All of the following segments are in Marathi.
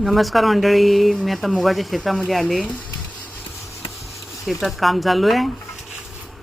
नमस्कार मंडळी, मी आता मुगाच्या शेतामध्ये आले. शेतात काम चालू आहे.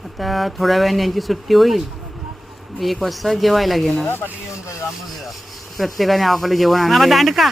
आता थोड्या वेळाने यांची सुट्टी होईल. 1 वाजता जेवायला घेणार. प्रत्येकाने आपलं जेवण आणलं.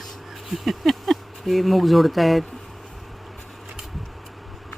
हे मूग झोडत आहेत.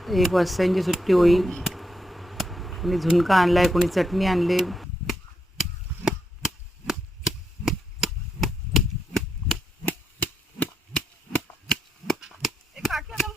1 वाजता यांची सुट्टी होईल. कोणी झुणका आणलाय, कोणी चटणी आणले.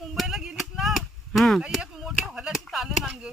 मुंबईला गेलीस ना, एक मोठी हॉलाची चालेल आणगे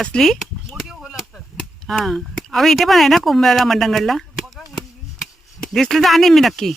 असली मोठी हॉल असतात. हां, अहो इथे पण आहे ना कुंभ्याला मंडणगडला. बघा दिसली तर आणेन मी नक्की.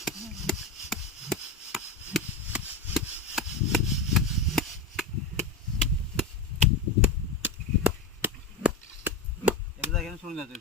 एकदा घेऊन सोडून जातो.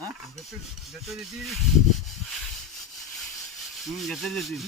हां घेतो देतील. घेतो देतील.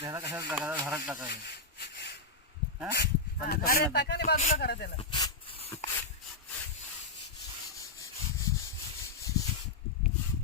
त्याला कशाला टाकायचं, घरात टाकायचं. अरे टाकाने बाजूला करा त्याला.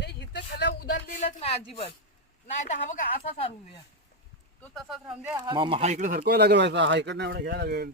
इथं खाल्या उदारलेलाच नाही अजिबात. नाही तर हा बघा असा सारून द्या, तो तसाच राहून द्या. हा इकडे सरकवायला लागेल. हा इकडे नाही एवढा घ्यायला लागेल.